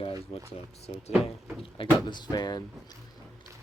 Hey guys, what's up? So today I got this fan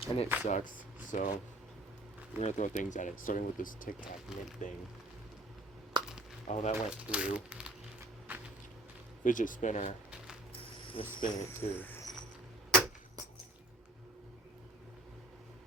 and it sucks, so we're gonna throw things at it, starting with this Tic Tac mint thing. Oh, that went through. Fidget spinner. I'm gonna spin it too.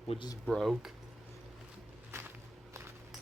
What just broke?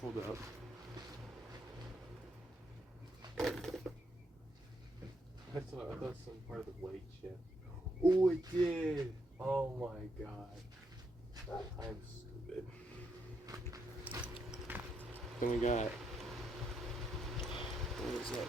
Hold up. I thought some part of the blade chipped. Oh, it did! Oh my god. I'm stupid. Then we got... What was it?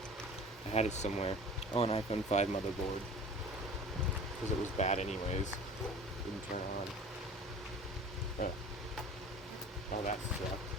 I had it somewhere. Oh, an iPhone 5 motherboard. Because it was bad anyways. Didn't turn on. Oh, that sucked.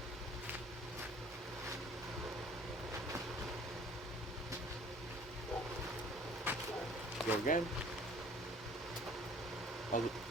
Go again.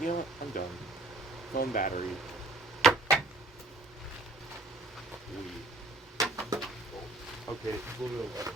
You know what? I'm done. Phone battery. Okay, it's a little bit better.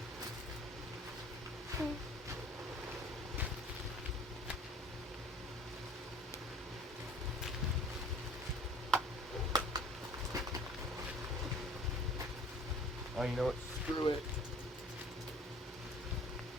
Oh, you know what? Screw it.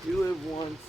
You live once.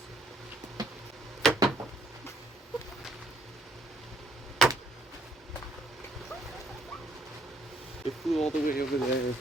It flew all the way over there.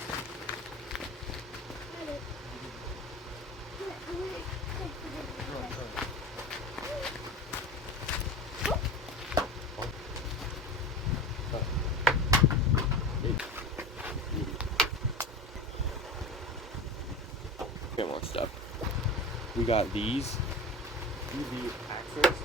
Get more stuff. We got these UV accents.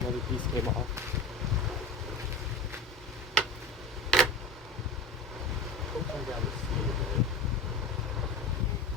Another piece came off. I got to see it.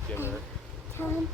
Dimmer. Tom.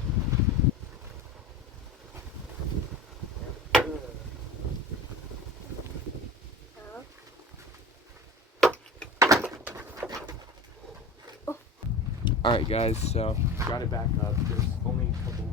Alright guys, so got it back up. There's only a couple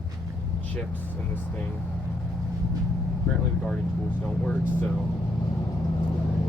chips in this thing. Apparently the gardening tools don't work, so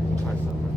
we'll try something.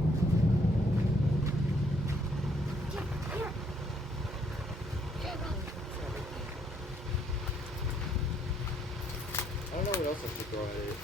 I don't know what else I should throw at it.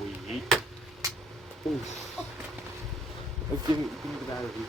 Wheat. Oof. Let's give me the battery.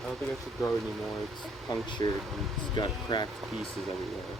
I don't think I should throw it anymore. It's punctured and it's got cracked pieces everywhere.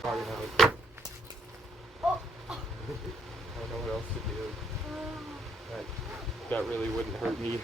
Sorry, now. I don't know what else to do. That really wouldn't hurt me.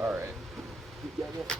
Alright. You get it?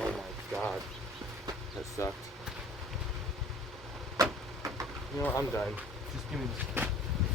Oh my god. That sucked. You know what, I'm done. Just give me this.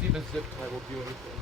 See if the zip tie will do anything.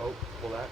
Oh, pull that.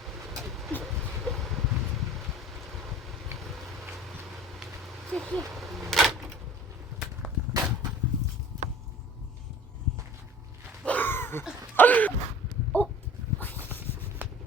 Oh.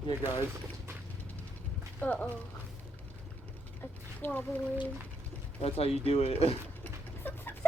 Yeah, guys. Uh-oh. It's wobbling. That's how you do it. It's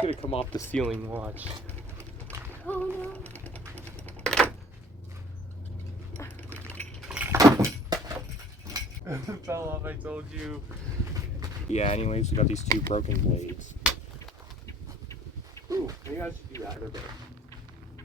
gonna come off the ceiling, watch. Oh no. It fell off, I told you. Yeah, anyways, we got these two broken blades. Ooh, maybe I should do that, but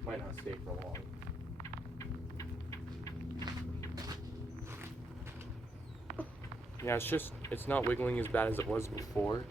might not stay for long. Yeah, it's not wiggling as bad as it was before.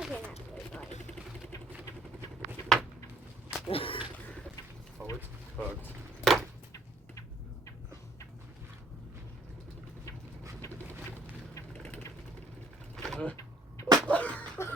Okay, that's really fine. Oh, it's cooked.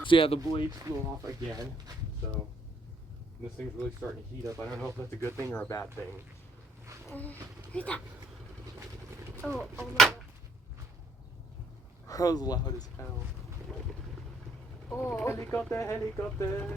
So yeah, the blades flew off again. So this thing's really starting to heat up. I don't know if that's a good thing or a bad thing. Who's that? Oh my god. That was loud as hell. Oh. Helicopter, helicopter.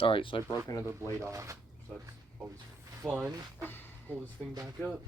Alright, so I broke another blade off. So that's always fun. Pull this thing back up.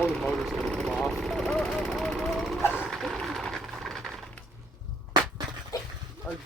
Oh, the motor's gonna come off.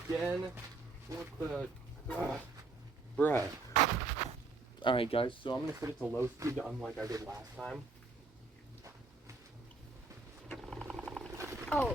Again? What the... Bruh. Alright guys, so I'm gonna set it to low speed unlike I did last time. Oh.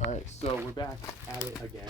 Alright, so we're back at it again.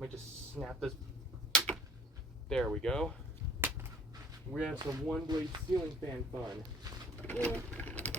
Might just snap this. There we go. We have some one blade ceiling fan fun. Yeah.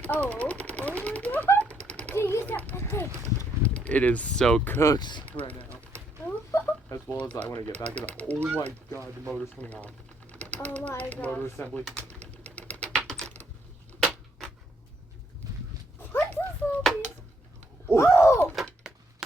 Oh my god. Dude, use that thing. It is so cooked right now. As well as I want to get back in the. Oh my god, the motor's coming off. Oh my god. Motor assembly. What is all these? Oh! Oh!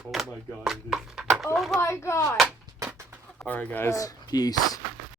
Oh my god, it is. Oh my god. Alright guys, peace.